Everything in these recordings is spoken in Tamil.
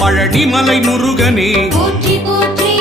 பழனிமலை முருகனே போற்றி போற்றி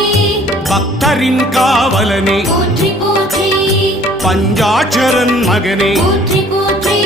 பக்தரின் காவலனே போற்றி போற்றி பஞ்சாட்சரன் மகனே போற்றி போற்றி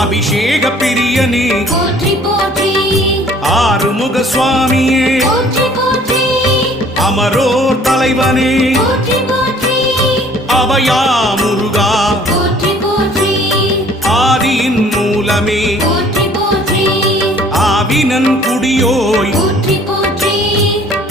அபிஷேக பிரியனே போற்றி போற்றி ஆறுமுக சுவாமியே போற்றி போற்றி அமரோர் தலைவனே போற்றி போற்றி அபயா முருகா போற்றி போற்றி ஆதியின் மூலமே போற்றி போற்றி ஆவினன் குடியோய் போற்றி போற்றி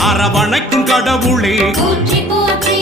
அரவணைக்கும் கடவுளே போற்றி போற்றி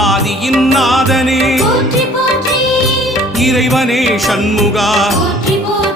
ஆதியின் நாதனே போற்றி போற்றி இறைவனே சண்முகா போற்றி போற்றி